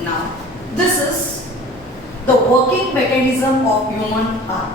Now, this is the working mechanism of human heart.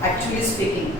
Actually speaking,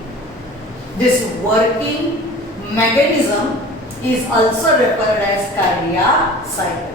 this working mechanism is also referred as cardiac cycle.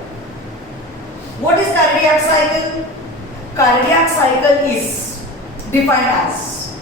What is cardiac cycle? Cardiac cycle is defined as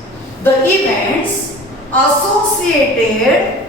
the events associated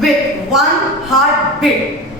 with one heartbeat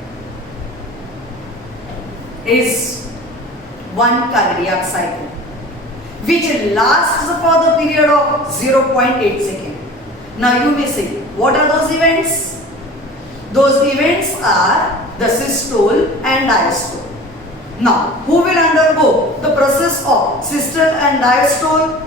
is one cardiac cycle, which lasts for the period of 0.8 seconds. Now you may say, what are those events? Those events are the systole and diastole. Now, who will undergo the process of systole and diastole?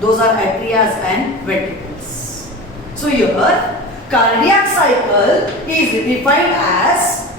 Those are atrias and ventricles. So here, cardiac cycle is defined as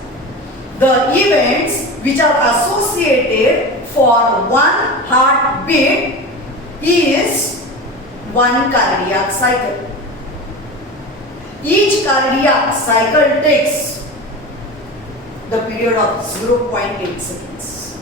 the events which are associated for one heartbeat is one cardiac cycle. Each cardiac cycle takes the period of 0.8 seconds.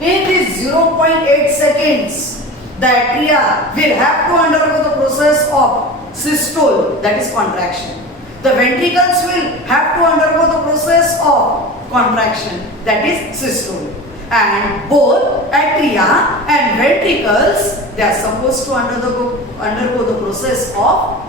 In this 0.8 seconds, the atria will have to undergo the process of systole, that is contraction. The ventricles will have to undergo the process of contraction, that is systole. And both atria and ventricles, they are supposed to undergo the process of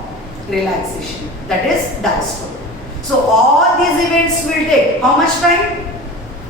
relaxation, that is diastole. So all these events will take how much time?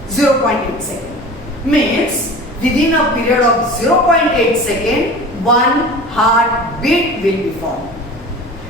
0.8 second. Means within a period of 0.8 second, one heartbeat will be formed.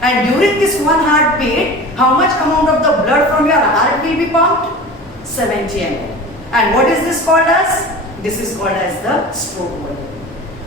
And during this one heartbeat, how much amount of the blood from your heart will be pumped? 70 ml. And what is this called as? This is called as the stroke volume.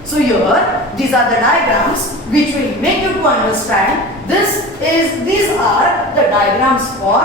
So here, these are the diagrams which will make you to understand these are the diagrams for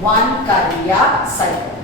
one cardiac cycle.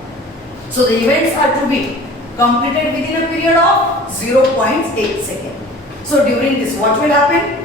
So the events are to be completed within a period of 0.8 seconds. So during this, what will happen?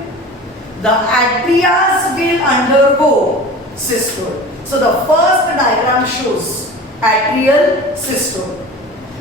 The atrias will undergo systole. So the first diagram shows atrial systole.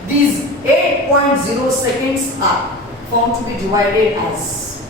These 8.0 seconds are found to be divided as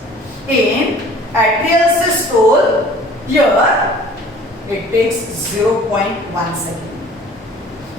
in atrial systole. Here it takes 0.1 second.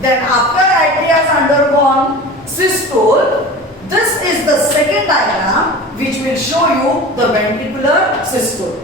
Then after atria has undergone systole, this is the second diagram which will show you the ventricular systole.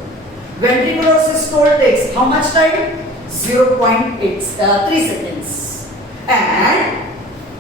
Ventricular systole takes how much time? 0.3 seconds. And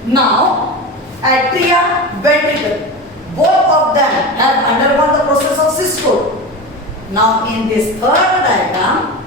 now atria, ventricle, both of them have undergone the process of systole. Now in this third diagram,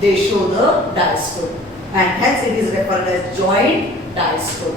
they show the diastole, and hence it is referred as joint diastole.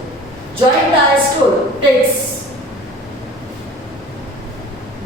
Joint diastole takes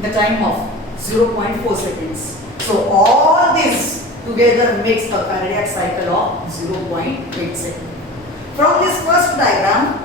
the time of 0.4 seconds. So all this together makes a cardiac cycle of 0.8 seconds. From this first diagram,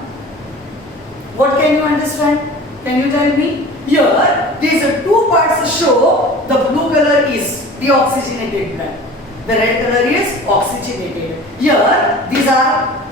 what can you understand? Can you tell me? Here, these two parts show the blue color is deoxygenated blood. The red color is oxygenated. Here, these are,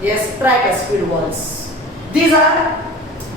yes, tricuspid walls. These are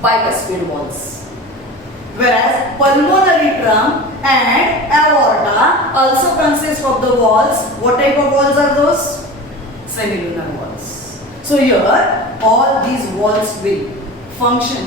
bicuspid walls. Whereas pulmonary drum and aorta also consist of the walls. What type of walls are those? Semilunar walls. So here, all these walls will function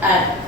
at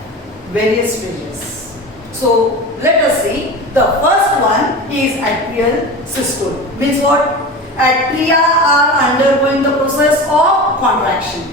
various stages. So let us see. The first one is atrial systole. Means what? Atria are undergoing the process of contraction.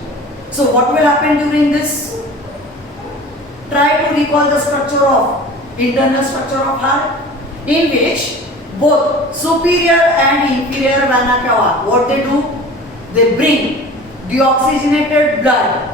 So what will happen during this? Try to recall the structure of internal structure of heart, in which both superior and inferior vena cava, what they do? They bring deoxygenated blood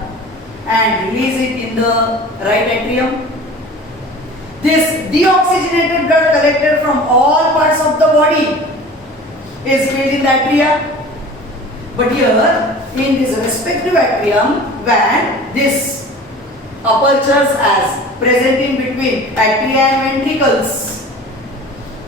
and release it in the right atrium. This deoxygenated blood collected from all parts of the body is filled in the atria. But here, in this respective atrium, when this apertures as present in between atria and ventricles,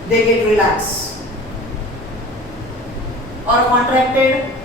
they get relaxed or contracted.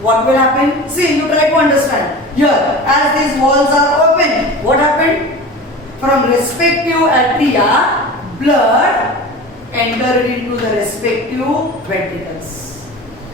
what will happen? See, you try to understand. Here, as these walls are open, what happened? From respective atria, blood entered into the respective ventricles.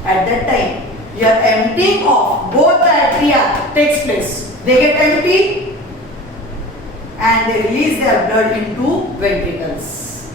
At that time, your emptying of both the atria takes place. They get empty and they release their blood into ventricles.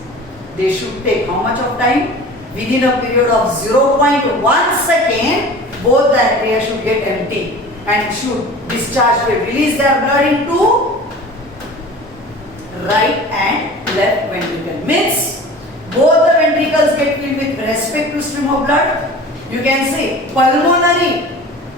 They should take how much of time? Within a period of 0.1 second, both the atria should get empty and should discharge, will release their blood into right and left ventricle. Means both the ventricles get filled with respective stream of blood. You can see pulmonary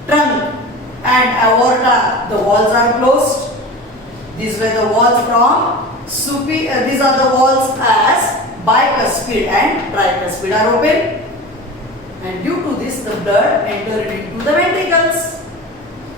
trunk and aorta, the walls are closed. These were the walls from these are the walls as bicuspid and tricuspid are open. And due to this, the blood entered into the ventricles.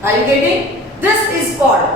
Are you getting? This is called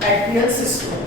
atrial systole.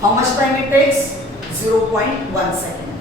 How much time it takes? 0.1 second.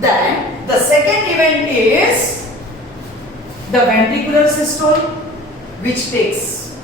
Then the second event is the ventricular systole, which takes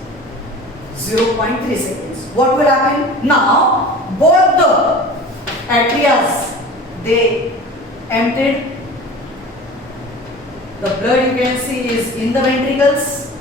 0.3 seconds. What will happen? Now, both the atrias, they emptied. The blood you can see is in the ventricles.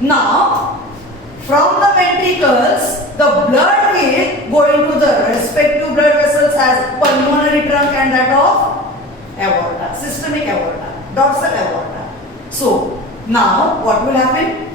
Now, from the ventricles, the blood will go into the respective blood vessels as pulmonary trunk and that of aorta, systemic aorta, dorsal aorta. So, now what will happen?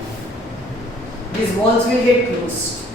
These walls will get closed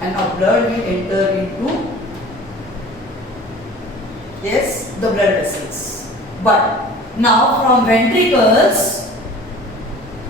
and a blood will enter into, yes, the blood vessels. But now from ventricles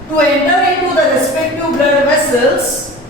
to enter into the respective blood vessels,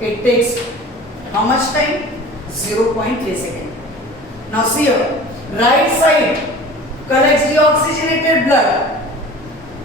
it takes how much time? 0.3 seconds. Now see here, right side collects deoxygenated blood,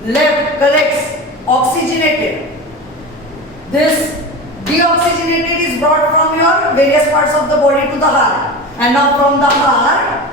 left collects oxygenated. This deoxygenated is brought from your various parts of the body to the heart. And now from the heart,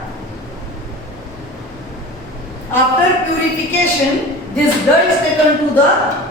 after purification, this blood is taken to the,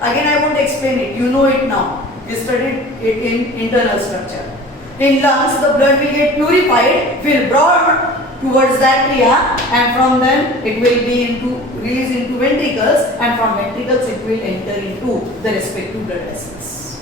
again I won't explain it, you know it now. We studied it in internal structure. In lungs, the blood will get purified, will brought towards the atria, and from them it will be released into ventricles, and from ventricles it will enter into the respective blood vessels.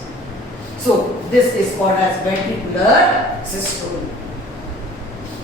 So this is called as ventricular systole.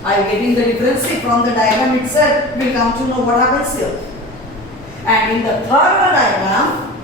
Are you getting the difference? See, from the diagram itself, we will come to know what happens here. And in the third diagram,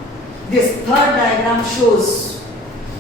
this third diagram shows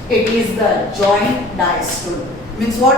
it is the joint diastole. Means what?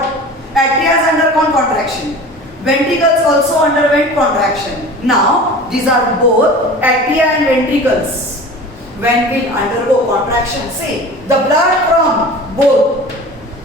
Atria has undergone contraction. Ventricles also underwent contraction. Now, these are both atria and ventricles. When we undergo contraction, see, the blood from both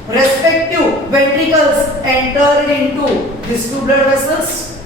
respective ventricles enter into these two blood vessels.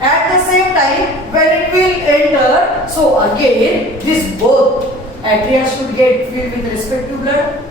At the same time, when it will enter, so again, these both atria should get filled with respective blood,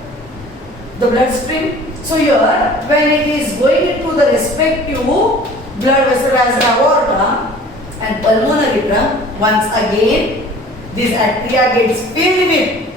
the blood stream. So here, when it is going into the respective blood vessel as the aorta and pulmonary trunk, once again, this atria gets filled with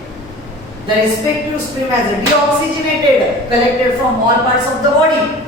the respective stream as deoxygenated, collected from all parts of the body,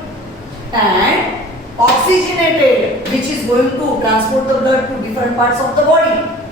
and oxygenated, which is going to transport the blood to different parts of the body.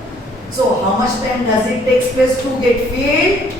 So how much time does it take place to get filled?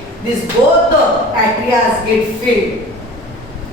Both the atria get filled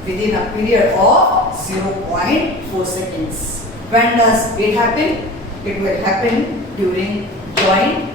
within a period of 0.4 seconds. When does it happen? It will happen during joint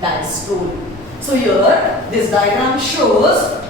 diastole. So here, this diagram shows,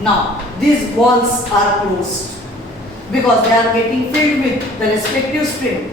now these walls are closed because they are getting filled with the respective stream.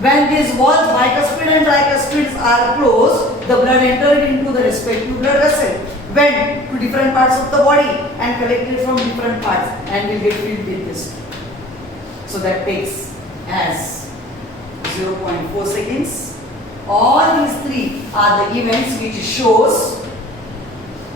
When these walls, bicuspid and tricuspids, are closed, the blood entered into the respective blood vessel, went to different parts of the body and collected from different parts and will get filled with this. So that takes as 0.4 seconds. All these three are the events which shows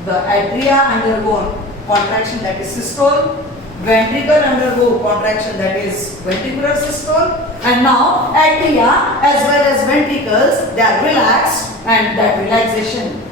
the atria undergone contraction, that is systole, ventricle undergo contraction, that is ventricular systole, and now atria as well as ventricles, they are relaxed, and that relaxation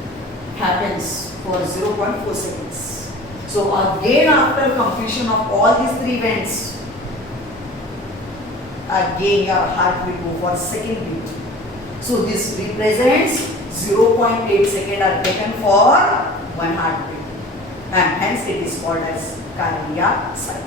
happens for 0.4 seconds. So again, after completion of all these three events, again your heart will go for second beat. So this represents 0.8 seconds are taken for one heartbeat, and hence it is called as cardiac cycle.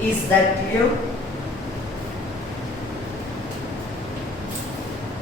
Is that clear?